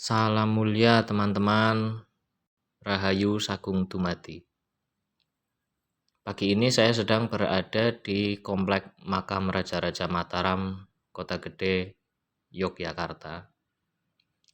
Salam mulia teman-teman, Rahayu Sagung Dumadi. Pagi ini saya sedang berada di Komplek Makam Raja-Raja Mataram, Kota Gede, Yogyakarta.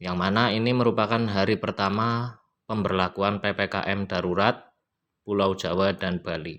Yang mana ini merupakan hari pertama pemberlakuan PPKM darurat Pulau Jawa dan Bali.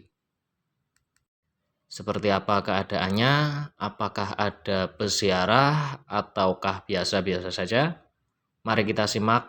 Seperti apa keadaannya? Apakah ada peziarah ataukah biasa-biasa saja? Mari kita simak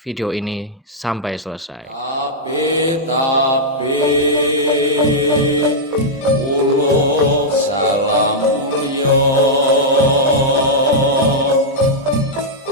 video ini sampai selesai. Tapi ulo salam yo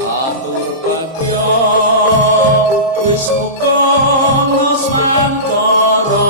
atur bagyo wis muga nusantara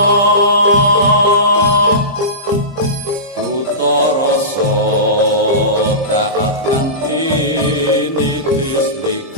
utara sodakan ini dislika.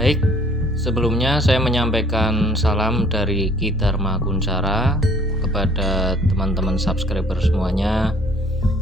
Baik, sebelumnya saya menyampaikan salam dari Ki Dharma Kunchara kepada teman-teman subscriber semuanya,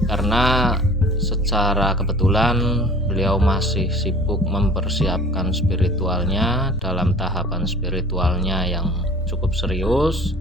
karena secara kebetulan beliau masih sibuk mempersiapkan spiritualnya dalam tahapan spiritualnya yang cukup serius,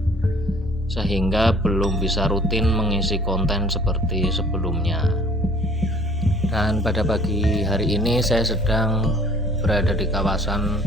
sehingga belum bisa rutin mengisi konten seperti sebelumnya. Dan pada pagi hari ini saya sedang berada di kawasan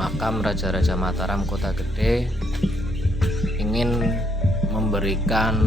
Makam Raja-Raja Mataram Kota Gede, ingin memberikan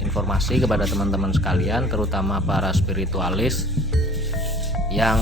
informasi kepada teman-teman sekalian, terutama para spiritualis yang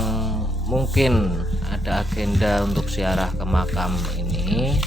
mungkin ada agenda untuk ziarah ke makam ini.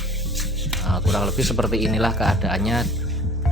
Kurang lebih seperti inilah keadaannya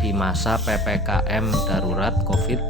di masa PPKM darurat COVID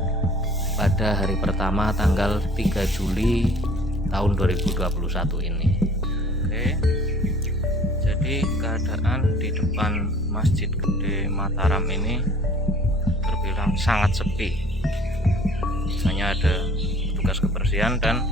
pada hari pertama tanggal 3 Juli tahun 2021 ini. Oke. Jadi keadaan di depan Masjid Gede Mataram ini terbilang sangat sepi. Hanya ada petugas kebersihan dan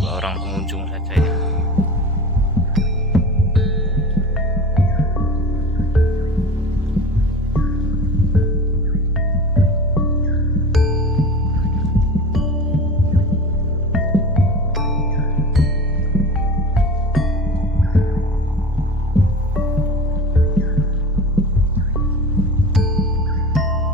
2 orang pengunjung saja ya.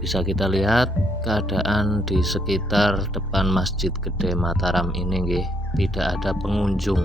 Bisa kita lihat keadaan di sekitar depan Masjid Gede Mataram ini nggih, tidak ada pengunjung.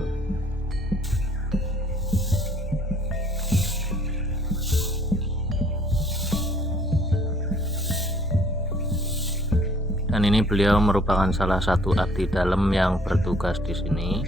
Dan ini beliau merupakan salah satu abdi dalam yang bertugas di sini.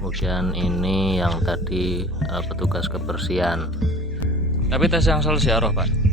Kemudian ini yang tadi petugas kebersihan. Tapi tes yang selalu ziarah, Pak.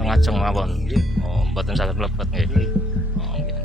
Ngajeng mawon. Oh, mboten saged mlebet nggih. Oh, nggih.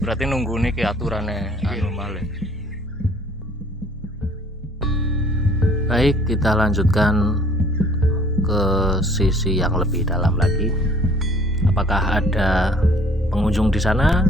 Berarti nunggu niki aturane anu malih. Baik, kita lanjutkan ke sisi yang lebih dalam lagi. Apakah ada pengunjung di sana?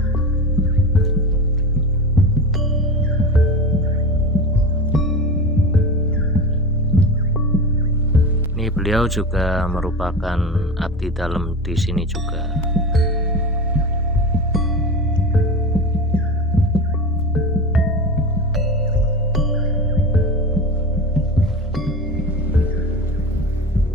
Beliau juga merupakan abdi dalam di sini juga.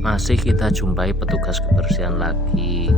Masih kita jumpai petugas kebersihan lagi.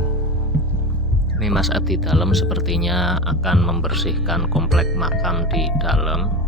Ini Mas abdi dalam sepertinya akan membersihkan komplek makam di dalam.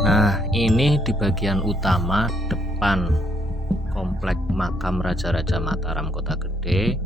Nah, ini di bagian utama depan komplek makam Raja-Raja Mataram Kota Gede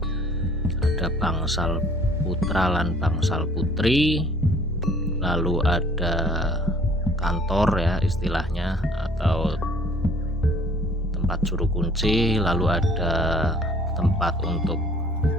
ada bangsal putra lan bangsal putri, lalu ada kantor ya istilahnya, atau tempat juru kunci, lalu ada tempat untuk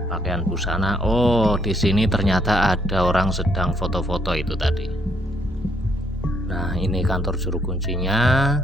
pakaian busana. Oh, di sini ternyata ada orang sedang foto-foto itu tadi. Nah, ini kantor juru kuncinya.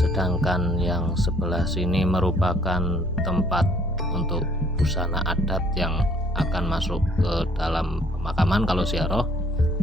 Sedangkan yang sebelah sini merupakan tempat untuk busana adat yang akan masuk ke dalam pemakaman kalau ziarah.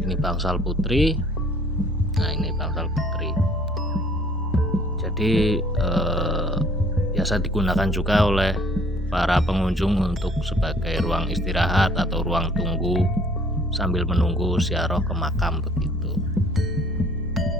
Ini bangsal putri. Nah, ini bangsal putri. Jadi biasa digunakan juga oleh para pengunjung untuk sebagai ruang istirahat atau ruang tunggu sambil menunggu ziarah ke makam begitu.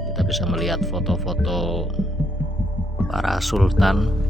Kita bisa melihat foto-foto para sultan.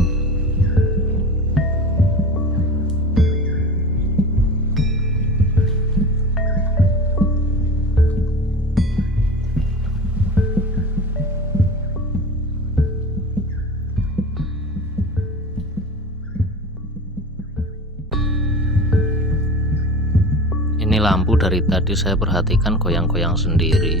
Ini lampu dari tadi saya perhatikan goyang-goyang sendiri,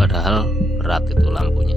padahal berat itu lampunya.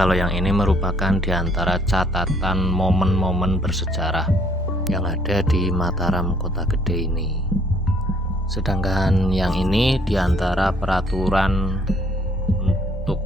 Kalau yang ini merupakan di antara catatan momen-momen bersejarah yang ada di Mataram Kota Gede ini. Sedangkan yang ini di antara peraturan untuk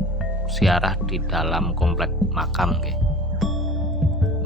ziarah di dalam komplek makam nggih.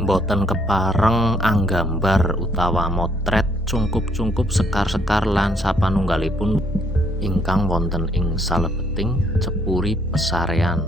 Mboten kepareng anggambar utawa motret cungkup-cungkup sekar-sekar lan sapanunggalipun ingkang wonten ing salebeting cepuri pesarean.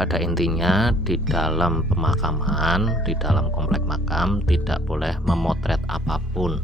Pada intinya di dalam pemakaman, di dalam komplek makam tidak boleh memotret apapun.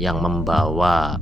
Yang membawa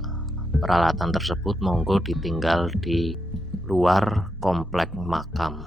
peralatan tersebut monggo ditinggal di luar komplek makam.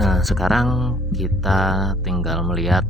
Nah, sekarang kita tinggal melihat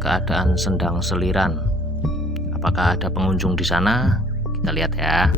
keadaan sendang seliran. Apakah ada pengunjung di sana? Kita lihat ya.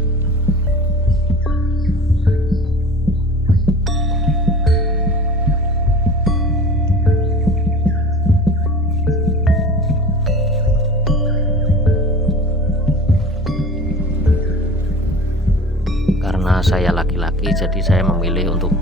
Karena saya laki-laki, jadi saya memilih untuk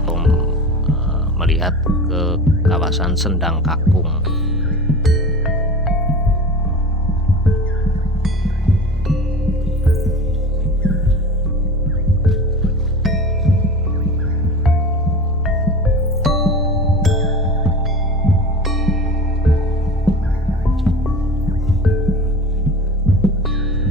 melihat ke kawasan Sendang Kakung.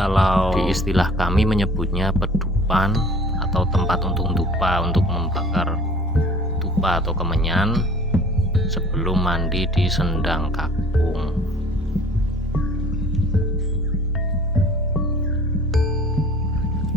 Kalau di istilah kami menyebutnya pedupan atau tempat untuk dupa, untuk membakar dupa atau kemenyan sebelum mandi di Sendang Kakung.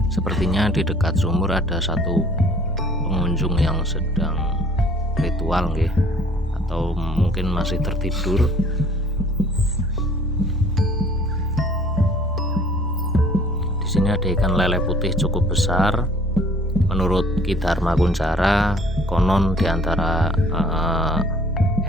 Sepertinya di dekat sumur ada satu pengunjung yang sedang ritual nggih, atau mungkin masih tertidur. Di sini ada ikan lele putih cukup besar. Menurut Ki Dharma Kunchara, konon diantara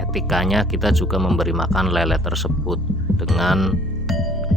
etikanya kita juga memberi makan lele tersebut dengan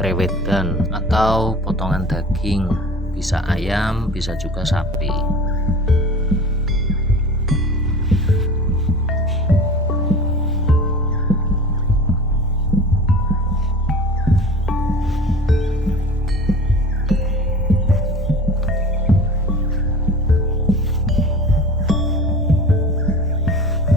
krewedan atau potongan daging, bisa ayam, bisa juga sapi.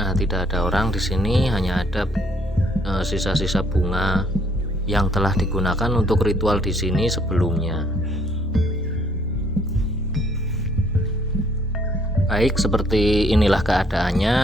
Nah, tidak ada orang di sini, hanya ada sisa-sisa bunga yang telah digunakan untuk ritual di sini sebelumnya. Baik, seperti inilah keadaannya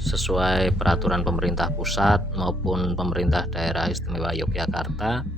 sesuai peraturan pemerintah pusat maupun pemerintah daerah istimewa Yogyakarta,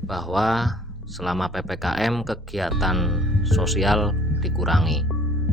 bahwa selama PPKM kegiatan sosial dikurangi.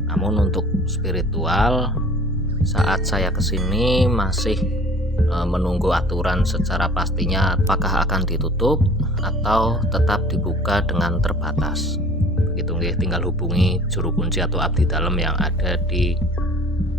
Namun untuk spiritual, saat saya kesini masih menunggu aturan secara pastinya apakah akan ditutup atau tetap dibuka dengan terbatas. Begitu nggih, tinggal hubungi juru kunci atau abdi dalam yang ada di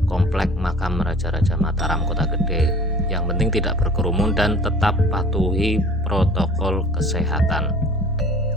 Komplek Makam Raja-Raja Mataram Kota Gede. Yang penting tidak berkerumun dan tetap patuhi protokol kesehatan.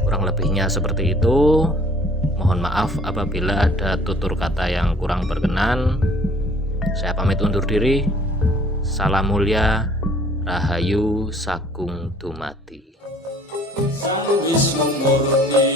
Kurang lebihnya seperti itu. Mohon maaf apabila ada tutur kata yang kurang berkenan. Saya pamit undur diri. Salam mulia, Rahayu Sagung Dumadi. Sang Wisnu Murti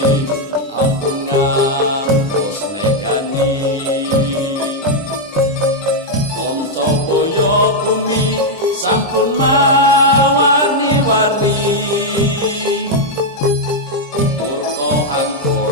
ampungan kosmedani, Poncobaya bumi sampun mawarni-warni, Murka Anggara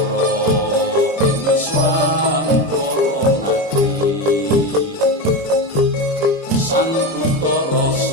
ing Wiswantara Nagri, Sang Kutara